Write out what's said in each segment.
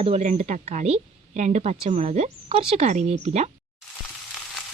അതുപോലെ 2 തക്കാളി, 2 പച്ചമുളക്, കുറച്ച് കറിവേപ്പില.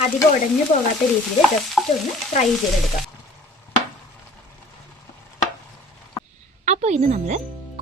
അധികം ഉടഞ്ഞു പോകാത്ത രീതിയിൽ ജസ്റ്റ് ഒന്ന് ഫ്രൈ ചെയ്തെടുക്കാം. അപ്പോൾ ഇന്ന് നമ്മൾ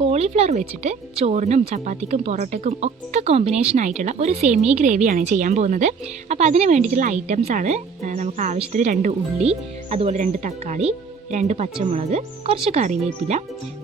കോളിഫ്ലവർ വെച്ചിട്ട് ചോറിനും ചപ്പാത്തിക്കും പൊറോട്ടയ്ക്കും ഒക്കെ കോമ്പിനേഷൻ ആയിട്ടുള്ള ഒരു സെമി ഗ്രേവിയാണ് ചെയ്യാൻ പോകുന്നത്. അപ്പോൾ അതിന് വേണ്ടിയിട്ടുള്ള ഐറ്റംസ് ആണ് നമുക്ക് ആവശ്യത്തിന് 2 ഉള്ളി, അതുപോലെ 2 തക്കാളി, 2 പച്ചമുളക്, കുറച്ച് കറിവേപ്പില,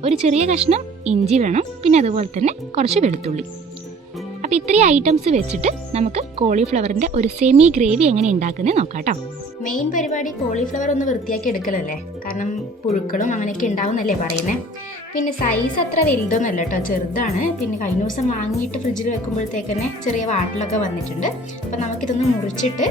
ഒരു ചെറിയ കഷ്ണം ഇഞ്ചി വേണം, പിന്നെ അതുപോലെ തന്നെ കുറച്ച് വെളുത്തുള്ളി. അപ്പോൾ ഇത്രയും ഐറ്റംസ് വെച്ചിട്ട് നമുക്ക് കോളിഫ്ലവറിൻ്റെ ഒരു സെമി ഗ്രേവി എങ്ങനെ ഉണ്ടാക്കുന്നത് നോക്കാം കേട്ടോ. മെയിൻ പരിപാടി കോളിഫ്ലവർ ഒന്ന് വൃത്തിയാക്കി എടുക്കലല്ലേ, കാരണം പുഴുക്കളും അങ്ങനെയൊക്കെ ഉണ്ടാവുന്നല്ലേ പറയുന്നത്. പിന്നെ സൈസ് അത്ര വലുതൊന്നുമല്ല കേട്ടോ, ചെറുതാണ്. പിന്നെ കഴിഞ്ഞ ദിവസം വാങ്ങിയിട്ട് ഫ്രിഡ്ജിൽ വെക്കുമ്പോഴത്തേക്ക് തന്നെ ചെറിയ വാട്ടിലൊക്കെ വന്നിട്ടുണ്ട്. അപ്പം നമുക്കിതൊന്ന് മുറിച്ചിട്ട്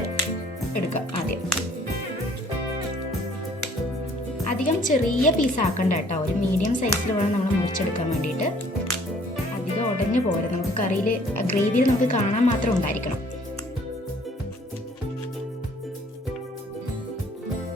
എടുക്കാം. അധികം ചെറിയ പീസ് ആക്കണ്ട കേട്ടോ, ഒരു മീഡിയം സൈസിൽ വേണം നമ്മൾ മുറിച്ചെടുക്കാൻ വേണ്ടിയിട്ട്. അധികം ഉടഞ്ഞു പോരാ, നമുക്ക് കറിയിൽ ഗ്രേവിയിൽ നമുക്ക് കാണാൻ മാത്രം ഉണ്ടായിരിക്കണം.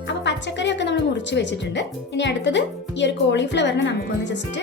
അപ്പോൾ പച്ചക്കറിയൊക്കെ നമ്മൾ മുറിച്ച് വെച്ചിട്ടുണ്ട്. ഇനി അടുത്തത് ഈ ഒരു കോളിഫ്ലവറിനെ നമുക്കൊന്ന് ജസ്റ്റ്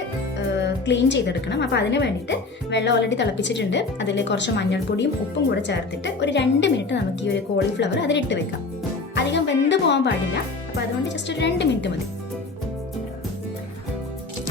ക്ലീൻ ചെയ്തെടുക്കണം. അപ്പോൾ അതിന് വേണ്ടിയിട്ട് വെള്ളം ഓൾറെഡി തിളപ്പിച്ചിട്ടുണ്ട്. അതിൽ കുറച്ച് മഞ്ഞൾപ്പൊടിയും ഉപ്പും കൂടെ ചേർത്തിട്ട് ഒരു 2 മിനിറ്റ് നമുക്ക് ഈ ഒരു കോളിഫ്ലവർ അതിലിട്ട് വെക്കാം. അധികം വെന്ത് പോകാൻ പാടില്ല, അപ്പോൾ അതുകൊണ്ട് ജസ്റ്റ് ഒരു 2 മിനിറ്റ് മതി.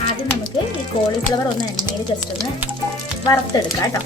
ആദ്യം നമുക്ക് ഈ കോളിഫ്ലവർ ഒന്ന് എണ്ണയിൽ ജസ്റ്റ് ഒന്ന് വറുത്തെടുക്കാം കേട്ടോ.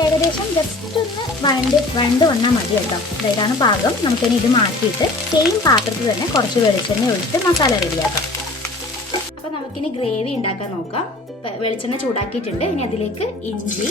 ഏകദേശം ജസ്റ്റ് ഒന്ന് വഴണ്ട് വന്നാൽ മതി കേട്ടോ. ഇതാണ് പാകം. നമുക്കിനി ഇത് മാറ്റിയിട്ട് സെയിം പാത്രത്തിൽ തന്നെ കുറച്ച് വെളിച്ചെണ്ണ ഒഴിച്ച് മസാല റെഡിയാക്കാം. അപ്പോൾ നമുക്കിനി ഗ്രേവി ഉണ്ടാക്കാൻ നോക്കാം. വെളിച്ചെണ്ണ ചൂടാക്കിയിട്ടുണ്ട്. ഇനി അതിലേക്ക് ഇഞ്ചി,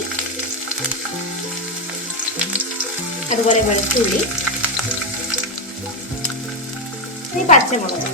അതുപോലെ വെളുത്തുള്ളി, ഇനി പച്ചമുളക്.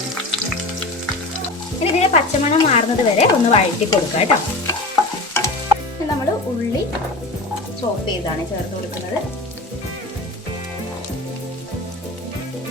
ഇനി ഇതിനെ പച്ചമണം മാറുന്നത് വരെ ഒന്ന് വഴറ്റി കൊടുക്കുക കേട്ടോ. നമ്മൾ ഉള്ളി ചോപ്പ് ചെയ്താണ് ചേർത്ത് കൊടുക്കുന്നത്.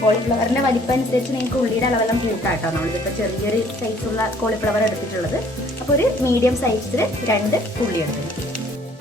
കോളിഫ്ലവറിന്റെ വലിപ്പം അനുസരിച്ച് നിങ്ങൾക്ക് ഉള്ളിയുടെ അളവെല്ലാം കൂട്ടാം കേട്ടോ. നമ്മളിതിപ്പോൾ ചെറിയൊരു സൈസുള്ള കോളിഫ്ലവർ എടുത്തിട്ടുള്ളത്. അപ്പോൾ ഒരു മീഡിയം സൈസിൽ 2 ഉള്ളി എടുക്കുന്നു.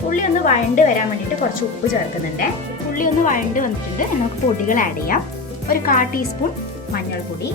ഉള്ളി ഒന്ന് വഴണ്ട് വരാൻ വേണ്ടിയിട്ട് കുറച്ച് ഉപ്പ് ചേർക്കുന്നുണ്ട്. ഉള്ളി ഒന്ന് വഴണ്ട് വന്നിട്ടുണ്ട്. നമുക്ക് പൊടികൾ ആഡ് ചെയ്യാം. ഒരു 1/4 ടീസ്പൂൺ മഞ്ഞൾപ്പൊടി,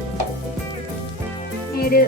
ഒരു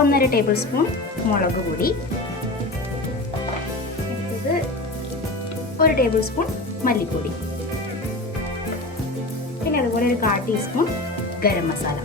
1.5 ടേബിൾ സ്പൂൺ മുളക് പൊടി, അടുത്തത് 1 ടേബിൾ സ്പൂൺ മല്ലിപ്പൊടി, പിന്നെ അതുപോലെ ഒരു 1/4 ടീസ്പൂൺ ഗരം മസാല.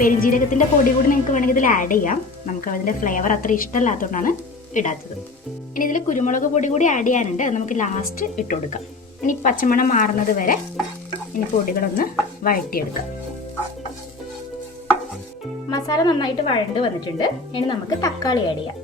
പെരിഞ്ജീരകത്തിൻ്റെ പൊടി കൂടി നിങ്ങൾക്ക് വേണമെങ്കിൽ ഇതിൽ ആഡ് ചെയ്യാം. നമുക്ക് അതിൻ്റെ ഫ്ലേവർ അത്ര ഇഷ്ടമല്ലാത്തതുകൊണ്ടാണ് ഇടാത്തത്. ഇനി ഇതിൽ കുരുമുളക് പൊടി കൂടി ആഡ് ചെയ്യാനുണ്ട്. അത് നമുക്ക് ലാസ്റ്റ് ഇട്ട് കൊടുക്കാം. ഇനി പച്ചമണം മാറുന്നത് വരെ ഇനി പൊടികളൊന്ന് വഴറ്റിയെടുക്കാം. മസാല നന്നായിട്ട് വഴണ്ട് വന്നിട്ടുണ്ട്. ഇനി നമുക്ക് തക്കാളി ആഡ് ചെയ്യാം.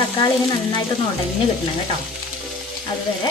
തക്കാളി ഇനി നന്നായിട്ടൊന്ന് ഉടഞ്ഞ് കിട്ടണം കേട്ടോ. അതുവരെ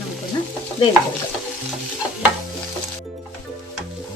നമുക്കൊന്ന് വേവിച്ചെടുക്കാം.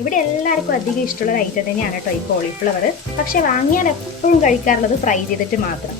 ഇവിടെ എല്ലാവർക്കും അധികം ഇഷ്ടമുള്ള ഐറ്റം തന്നെയാണ് കേട്ടോ ഈ കോളിഫ്ലവർ. പക്ഷെ വാങ്ങിയാൽ എപ്പോഴും കഴിക്കാറുള്ളത് ഫ്രൈ ചെയ്തിട്ട് മാത്രം.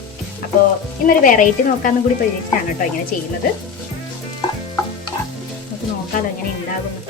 അപ്പോൾ ഇന്നൊരു വെറൈറ്റി നോക്കാമെന്നും കൂടി പ്രതീക്ഷിച്ചാണ് കേട്ടോ ഇങ്ങനെ ചെയ്യുന്നത്. നമുക്ക് നോക്കാതെ എങ്ങനെ ഉണ്ടാകുന്നു.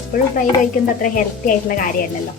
എപ്പോഴും ഫ്രൈ കഴിക്കുന്നത് അത്ര ഹെൽത്തി ആയിട്ടുള്ള കാര്യമല്ലല്ലോ.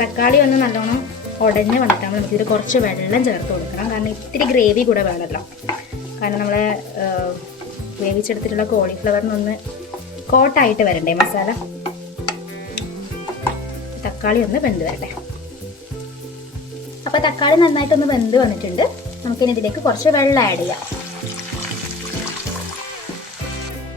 തക്കാളി ഒന്ന് നല്ലോണം ഉടഞ്ഞ് വന്നിട്ടാകുമ്പോൾ നമുക്കിത് കുറച്ച് വെള്ളം ചേർത്ത് കൊടുക്കണം. കാരണം ഇത്തിരി ഗ്രേവി കൂടെ വേണമല്ലോ. കാരണം നമ്മൾ വേവിച്ചെടുത്തിട്ടുള്ള കോളിഫ്ലവറിനൊന്ന് കോട്ടായിട്ട് വരണ്ടേ മസാല. തക്കാളി ഒന്ന് വെന്ത് വരട്ടെ. അപ്പോൾ തക്കാളി നന്നായിട്ടൊന്ന് വെന്ത് വന്നിട്ടുണ്ട്. നമുക്കിനി ഇതിലേക്ക് കുറച്ച് വെള്ളം ആഡ് ചെയ്യാം.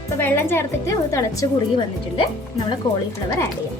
അപ്പോൾ വെള്ളം ചേർത്തിട്ട് ഒന്ന് തിളച്ച് കുറുകി വന്നിട്ടുണ്ട്. നമ്മൾ കോളിഫ്ലവർ ആഡ് ചെയ്യാം.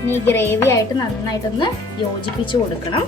ഇനി ഈ ഗ്രേവി ആയിട്ട് നന്നായിട്ടൊന്ന് യോജിപ്പിച്ച് കൊടുക്കണം.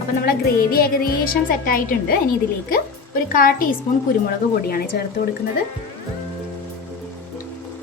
അപ്പോൾ നമ്മളെ ഗ്രേവി ഏകദേശം സെറ്റായിട്ടുണ്ട്. ഇനി ഇതിലേക്ക് ഒരു 1/4 ടീസ്പൂൺ കുരുമുളക് പൊടിയാണ് ചേർത്ത് കൊടുക്കുന്നത്.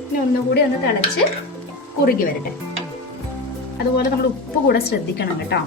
ഇനി ഒന്നുകൂടി ഒന്ന് തിളച്ച് കുറുകി വരട്ടെ. അതുപോലെ നമ്മൾ ഉപ്പ് കൂടെ ശ്രദ്ധിക്കണം കേട്ടോ.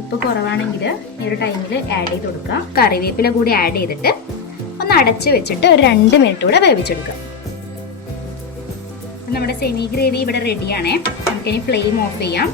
ഉപ്പ് കുറവാണെങ്കിൽ ഈ ഒരു ടൈമിൽ ആഡ് ചെയ്ത് കൊടുക്കാം. കറിവേപ്പില കൂടി ആഡ് ചെയ്തിട്ട് ഒന്ന് അടച്ച് വെച്ചിട്ട് ഒരു 2 മിനിറ്റ് കൂടെ വേവിച്ചെടുക്കാം. നമ്മുടെ സെമി ഗ്രേവി ഇവിടെ റെഡിയാണേ. നമുക്കിനി ഫ്ലെയിം ഓഫ് ചെയ്യാം.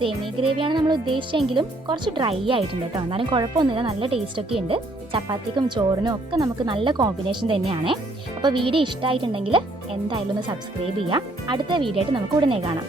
സെമി ഗ്രേവിയാണ് നമ്മൾ ഉദ്ദേശിച്ചെങ്കിലും കുറച്ച് ഡ്രൈ ആയിട്ടുണ്ട് കേട്ടോ. എന്നാലും കുഴപ്പമൊന്നുമില്ല, നല്ല ടേസ്റ്റ് ഒക്കെ ഉണ്ട്. ചപ്പാത്തിക്കും ചോറിനും ഒക്കെ നമുക്ക് നല്ല കോമ്പിനേഷൻ തന്നെയാണ്. അപ്പോൾ വീഡിയോ ഇഷ്ടമായിട്ടുണ്ടെങ്കിൽ എന്തായാലും ഒന്ന് സബ്സ്ക്രൈബ് ചെയ്യാം. അടുത്ത വീഡിയോ ആയിട്ട് നമുക്ക് ഉടനെ കാണാം.